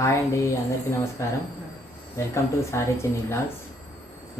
Hi అండి, అందరికీ నమస్కారం. వెల్కమ్ టు సారీ చిన్ని బ్లాగ్స్.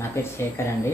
నా పేరు శేఖర్ అండి.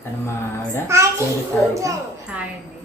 తను మా ఆవిడ పేరు సారిక. హాయ్ అండి.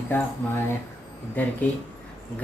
ఇక మా ఇద్దరికి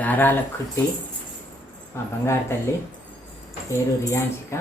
గారాల కుట్టి మా బంగారు తల్లి పేరు రియాన్షిక,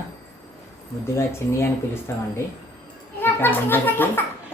ముద్దుగా చిన్ని అని పిలుస్తామండి. ఇక అందరికీ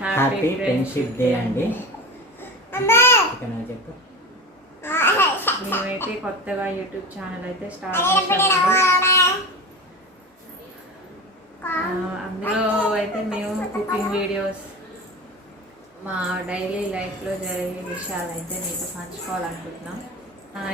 హ్యాపీ ఫ్రెండ్షిప్ డే అండి. ఇక నువ్వు చెప్పు. మేమైతే కొత్తగా యూట్యూబ్ ఛానల్ అయితే స్టార్ట్ చేసాము. అందులో అయితే మేము కుకింగ్ వీడియోస్, మా డైలీ లైఫ్లో జరిగే విషయాలు అయితే మీతో పంచుకోవాలనుకుంటున్నాం.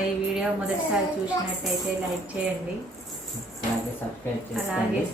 ఈ వీడియో మొదటిసారి చూసినట్టయితే లైక్ చేయండి, అలాగే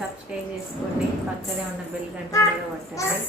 సబ్స్క్రైబ్ చేసుకోండి, పక్కనే ఉన్న బెల్ గంట మీద కొట్టండి.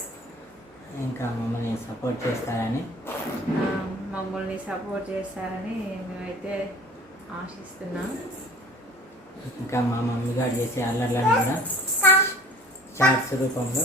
ఇంకా మమ్మల్ని సపోర్ట్ చేస్తారని మేమైతే ఆశిస్తున్నాం. ఇంకా మా మమ్మీ గారు చేసే అల్లర్లను కూడా చాట్స్ రూపంలో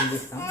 అందిస్తాం.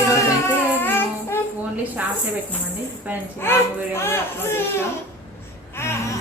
ఈరోజు అయితే మేము ఓన్లీ షార్ట్సే పెట్టామండి. మంచి వీడియో కూడా అప్లోడ్ చేస్తాం.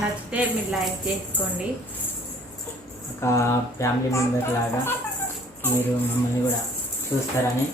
నచ్చితే మీరు లైక్ చేసుకోండి. ఒక ఫ్యామిలీ మెంబర్ లాగా మీరు మమ్మల్ని కూడా చూస్తారని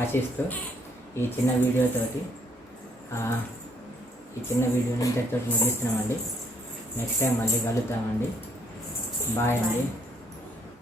ఆశిస్తూ ఈ చిన్న వీడియోతోటి ఇంతటితో ముగిస్తున్నామండి. నెక్స్ట్ టైం మళ్ళీ కలుద్దామండి. బాయ్ అండి.